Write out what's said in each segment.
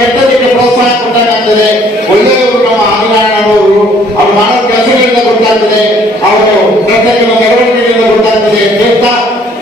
ಕೆಟ್ಟದಕ್ಕೆ ಪ್ರೋತ್ಸಾಹ ಕೊಟ್ಟಾಗ್ತದೆ. ಒಳ್ಳೆಯವರು ನಮ್ಮ ಆದಿನಾರಾಯಣವರು ಅವ್ರು ಮಾಡೋ ಕೆಲಸಗಳಿಂದ ಗೊತ್ತಾಗ್ತದೆ, ಅವರು ಪ್ರತ್ಯೇಕ ಚಟುವಟಿಕೆಗಳಿಂದ ಗೊತ್ತಾಗ್ತದೆ ಅಂತ ಹೇಳ್ತಾ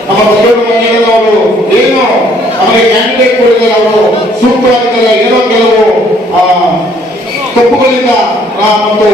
ನಮ್ಮ ಬೆಂಗಳೂರು ಮಂಜಣ್ಣನವರು ಏನು ಅವರಿಗೆ ಕ್ಯಾಂಡಿಡೇಟ್ ಕೊಡಿದರೆ ಅವರು ಸೂಕ್ತವಾಗಿದ್ದಾರೆ, ಏನೋ ಕೆಲವು ತಪ್ಪುಗಳಿಂದ ಮತ್ತು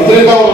ಇದರಿಂದ ಅವರು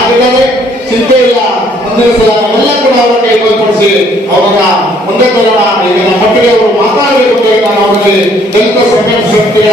ಆಗಿದ್ದಾರೆ. ಚಿಂತೆ ಇಲ್ಲ, ಮುಂದಿನ ಸಲ ನಾವೆಲ್ಲ ಕೂಡ ಅವರ ಕೈ ಬಲಪಡಿಸಿ ಅವರನ್ನ ಮುಂದೆ ತರೋಣ. ಈಗ ನಮ್ಮ ಮಟ್ಟಿಗೆ ಅವರು ಮಾತಾಡಬೇಕು ಅಂತ ಹೇಳಿ ನಾನು ಅವರಿಗೆ ದಲಿತ ಸಂಘರ್ಷ ಶಕ್ತಿಯ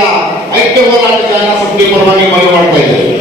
ಐಕ್ಯ ಹೋರಾಟ ಜಾಗೃತಿ ಸಮಿತಿ ಪರವಾಗಿ ಮನವಿ ಮಾಡ್ತಾ ಇದ್ದೇನೆ.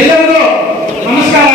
ಎಲ್ಲರಿಗೂ ನಮಸ್ಕಾರ.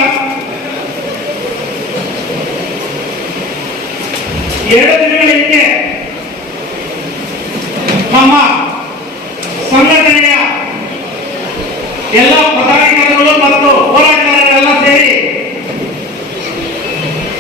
2 ದಿನಗಳ ಹಿಂದೆ ನಮ್ಮ ಸಂಘಟನೆಯ ಎಲ್ಲ ಪದಾಧಿಕಾರಿಗಳು ಮತ್ತು ಹೋರಾಟಗಾರರೆಲ್ಲ ಸೇರಿ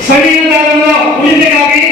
ಸಂವಿಧಾನದ ಉಳಿವಿಗಾಗಿ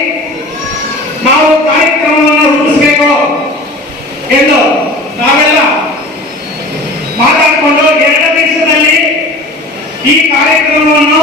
ನಾವು ಕಾರ್ಯಕ್ರಮವನ್ನು ರೂಪಿಸಬೇಕು ಎಂದು ನಾವೆಲ್ಲ ಮಾತಾಡಿಕೊಂಡು 2 ದಿವಸದಲ್ಲಿ ಈ ಕಾರ್ಯಕ್ರಮವನ್ನು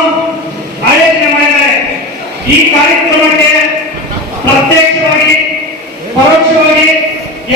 ಆಯೋಜನೆ ಮಾಡಿದ್ದಾರೆ. ಈ ಕಾರ್ಯಕ್ರಮಕ್ಕೆ ಪ್ರತ್ಯಕ್ಷವಾಗಿ ಪರೋಕ್ಷವಾಗಿ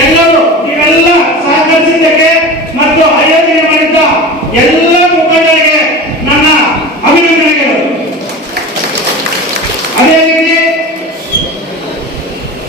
ಎಲ್ಲರೂ ನೀವೆಲ್ಲ ಸಹಕರಿಸಿದ್ದಕ್ಕೆ ಮತ್ತು ಆಯೋಜನೆ ಮಾಡಿದ್ದ ಎಲ್ಲ ಮುಖಂಡರಿಗೆ ನನ್ನ ಅಭಿನಂದನೆಗಳು. ಅದೇ ರೀತಿ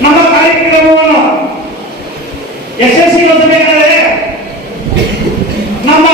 ನಮ್ಮ ಕಾರ್ಯಕ್ರಮವನ್ನು ಯಶಸ್ವಿಗೊಳಿಸಬೇಕಾದರೆ ನಮ್ಮ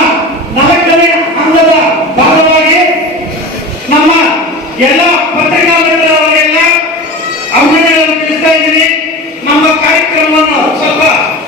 4ನೇ ಹಂತದ ಭಾಗವಾಗಿ ನಮ್ಮ ಎಲ್ಲ ಪತ್ರಿಕಾ ಮಿತ್ರರವರಿಗೆಲ್ಲ ಅಭಿನಂದನೆಗಳನ್ನು ತಿಳಿಸ್ತಾ ಇದ್ದೀನಿ. ನಮ್ಮ ಕಾರ್ಯಕ್ರಮವನ್ನು ಸ್ವಲ್ಪ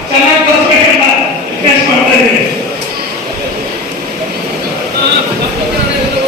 ಚೆನ್ನಾಗಿ ತೋರಿಸಬೇಕಂತ ರಿಕ್ವೆಸ್ಟ್ ಮಾಡ್ತಾ ಇದ್ದೀನಿ.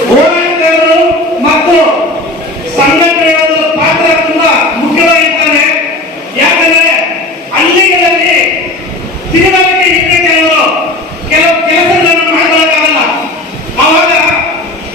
ಹೋರಾಟಗಾರರು ಮತ್ತು ಸಂಘಟನೆಗಳ ಪಾತ್ರ ತುಂಬಾ ಮುಖ್ಯವಾಗಿರ್ತದೆ. ಯಾಕಂದ್ರೆ ಹಳ್ಳಿಗಳಲ್ಲಿ ತಿರುಗಾಟಕ್ಕೆ ಇದ್ದ ಕೆಲವು ಕೆಲಸಗಳನ್ನು ಮಾಡಬೇಕಾಗಲ್ಲ. ಆವಾಗ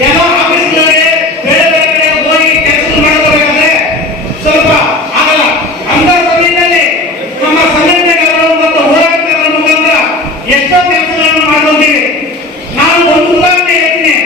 ಏನೋ ಆಫೀಸ್ಗಳಿಗೆ ಬೇರೆ ಬೇರೆ ಕಡೆ ಹೋಗಿ ಕೆಲಸ ಮಾಡ್ಕೋಬೇಕಾದ್ರೆ ಸ್ವಲ್ಪ ಆಗಲ್ಲ. ಅಂತ ಸಮಯದಲ್ಲಿ ನಮ್ಮ ಸಂಘಟನೆಗಾರರು ಮತ್ತು ಹೋರಾಟಗಾರರ ಮುಖಾಂತರ ಎಷ್ಟೋ ಕೆಲಸಗಳನ್ನು ಮಾಡ್ಕೊಂಡಿವಿ. ನಾನು ಒಂದು ಉದಾಹರಣೆ ಹೇಳ್ತೀನಿ.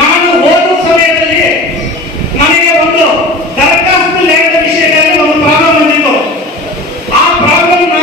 ನಾನು ಓದುವ ಸಮಯದಲ್ಲಿ ನನಗೆ ಒಂದು ದರಖಾಸ್ತು ಲೇಖದ ವಿಷಯದಲ್ಲಿ ಒಂದು ಪ್ರಾಬ್ಲಮ್ ಬಂದಿತ್ತು. ಆ ಪ್ರಾಬ್ಲಮ್ನ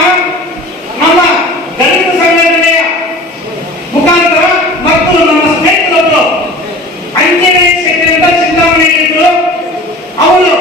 ನಮ್ಮ ದಲಿತ ಸಂಘಟನೆಯ ಮುಖಾಂತರ ಮತ್ತು ನಮ್ಮ ಸ್ನೇಹಿತರೊಬ್ಬರು ಅಂಜನೇಯ ಶೆಟ್ಟಿ ಅಂತ ಚಿಂತಾಮಣಿಯಲ್ಲಿದ್ದರು. ಅವರು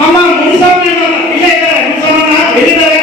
ನಮ್ಮ ಮುನಿಸಾಮಣ್ಣ ಇಲ್ಲೇ ಇದ್ದಾರೆ. ಮುನಿಸಾಮಣ್ಣ ಎಲ್ಲಿದ್ದಾರೆ?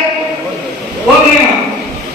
ಹೋಗ್ಲಿ.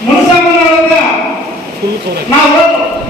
ಮುನಿಸಾಮಣ್ಣ ಅವರ ಹತ್ರ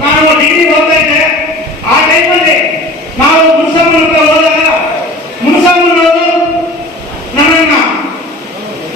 ನಾನು ಡಿಗ್ರಿ ಓದ್ತಾ ಇದ್ದೆ. ಆ ಟೈಮಲ್ಲಿ ನಾವು ಮುನಿಸಾಮಣ್ಣ ಹತ್ರ ಹೋದಾಗ ಮುನಿಸಾಮಣ್ಣವರು ನನ್ನನ್ನ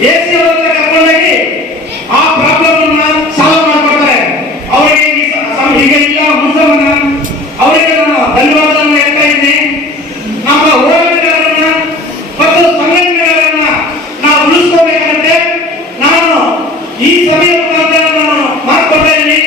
AC ಅವರ ಹತ್ರ ಕರ್ಕೊಂಡೋಗಿ ಆ ಪ್ರಾಬ್ಲಮ್ ಅನ್ನ ಸಾಲ್ವ್ ಮಾಡ್ಕೊಡ್ತಾರೆ. ಅವರಿಗೆ ಈಗ ಇಲ್ಲ ಮುನಿಸಾಮಣ್ಣ ಅವರಿಗೆ ನಾನು ಧನ್ಯವಾದವನ್ನು ಹೇಳ್ತಾ ಇದ್ದೀನಿ. ನಮ್ಮ ಹೋರಾಟಗಾರರನ್ನ ಮತ್ತು ಸಂಘಟನೆಗಳನ್ನ ನಾವು ಉಳಿಸ್ಕೋಬೇಕಾಗುತ್ತೆ. ನಾನು ಈ ಸಭೆಯ ಮುಖಾಂತರ ನಾನು ಮಾಡ್ಕೊಡ್ತಾ ಇದ್ದೀನಿ.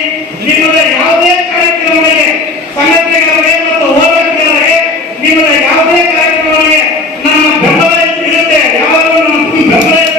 ನಿಮ್ಮದೇ ಯಾವುದೇ ಕಾರ್ಯಕ್ರಮಗಳಿಗೆ ಸಂಘಟನೆಗಳಿಗೆ ಮತ್ತು ಹೋರಾಟಗಾರರಿಗೆ ನಿಮ್ಮದೇ ಯಾವುದೇ ಕಾರ್ಯಕ್ರಮಗಳಿಗೆ ನನ್ನ ಬೆಂಬಲ ಇರುತ್ತೆ. ಯಾವಾಗಲೂ ನನ್ನ ಬೆಂಬಲ ಇರುತ್ತೆ.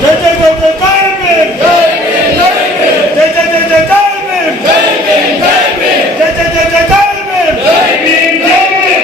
जय जय जय जय कार्मिक जय भीम जय जय जय जय कार्मिक जय भीम जय जय जय जय कार्मिक जय भीम जय भीम.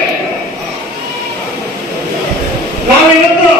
ನಾವಿವತ್ತು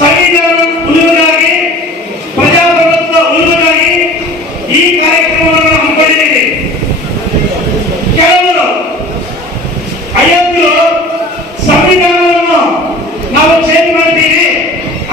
ಸಂವಿಧಾನ ಉಳಿವಿಗಾಗಿ ಪ್ರಜಾಪ್ರಭುತ್ವ ಉಳಿವಿಗಾಗಿ ಈ ಕಾರ್ಯಕ್ರಮವನ್ನು ಹಮ್ಮಿಕೊಂಡಿದ್ದೀವಿ. ಕೆಲವರು ಅಯೋಗ್ಯರು ಸಂವಿಧಾನವನ್ನು ನಾವು ಚೇಂಜ್ ಮಾಡ್ತೀವಿ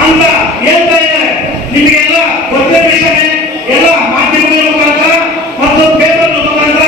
ಅಂತ ಹೇಳ್ತಾ ಇದ್ದಾರೆ. ನಿಮಗೆಲ್ಲ ಗೊತ್ತಿರೋ ವಿಷಯನೇ. ಎಲ್ಲ ಮಾಧ್ಯಮಗಳ ಮುಖಾಂತರ ಮತ್ತು ಪೇಪರ್ ಮುಖಾಂತರ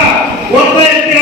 ಓದ್ತಾ ಇರ್ತೀರ,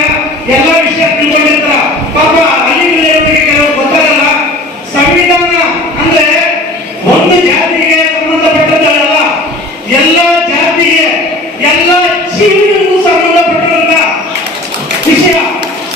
ಎಲ್ಲ ವಿಷಯ ತಿಳ್ಕೊಂಡಿರ್ತೀರ. ಪಾಪ ಹಳ್ಳಿಗಳಿಗೆ ಕೆಲವು ಗೊತ್ತಾಗಲ್ಲ. ಸಂವಿಧಾನ ಅಂದ್ರೆ ಒಂದು ಜಾತಿಗೆ ಸಂಬಂಧಪಟ್ಟದ್ದಲ್ಲ, ಎಲ್ಲ ಜಾತಿಗೆ ಎಲ್ಲ ಜೀವಿಗಳಿಗೂ ಸಂಬಂಧಪಟ್ಟಿರುವಂತ ವಿಷಯ.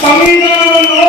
ಸಂವಿಧಾನವನ್ನು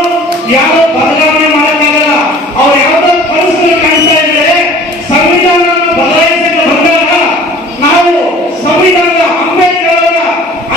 ಯಾರು ಬದಲಾವಣೆ ಮಾಡಕ್ಕಾಗಲ್ಲ. ಅವ್ರು ಯಾವುದೋ ಪರಿಸ್ಥಿತಿ ಕಾಣಿಸ್ತಾ ಇದ್ರೆ ಸಂವಿಧಾನವನ್ನು ಬದಲಾಯಿಸಲು ಬಂದಾಗ ನಾವು ಸಂವಿಧಾನದ ಅಂಬೇಡ್ಕರ್ ಅವರ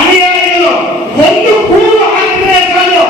ಅನುಯಾಯಿಗಳು ಒಂದು ಕೂರು ಹಾಕಿದ್ರೆ ಸಾಲು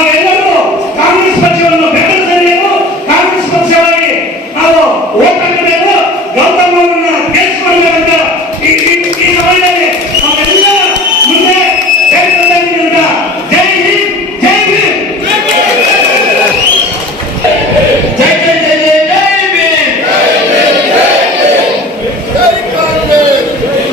ನಾವೆಲ್ಲರೂ ಕಾಂಗ್ರೆಸ್ ಪಕ್ಷವನ್ನು ಬೆಂಬಲಿಸಬೇಕು. ಕಾಂಗ್ರೆಸ್ ಪಕ್ಷವಾಗಿ ನಾವು ಓಟ್ ಹಾಕಬೇಕು. ಗೌತಮ್ ಅವರನ್ನ ಗೆಲ್ಲಿಸಿಕೊಳ್ಳಬೇಕಂತ ಈ ಸಮಯದಲ್ಲಿ ನಾವೆಲ್ಲ ಮುಂದೆ ಹೇಳ್ತಾ ಇದ್ದೀವಿ. ಜೈ ಹಿಂದ್, ಜೈ ಭೀಮ್. ಜೈ ಜೈ ಜೈ ಜೈ ಜೈ ಭೀಮ್.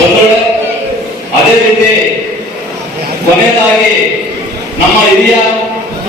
ಬಂಧುಗಳೇ, ಅದೇ ರೀತಿ ಕೊನೆಯದಾಗಿ ನಮ್ಮ ಹಿರಿಯ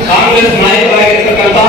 ಕಾಂಗ್ರೆಸ್ ನಾಯಕರಾಗಿರ್ತಕ್ಕಂಥ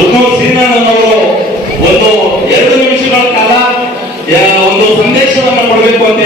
ಉರ್ನೂರ್ ಸೀನಣ್ಣನವರು ಒಂದು 2 ನಿಮಿಷಗಳ ಕಾಲ ಒಂದು ಸಂದೇಶವನ್ನು ಕೊಡಬೇಕು ಅಂತ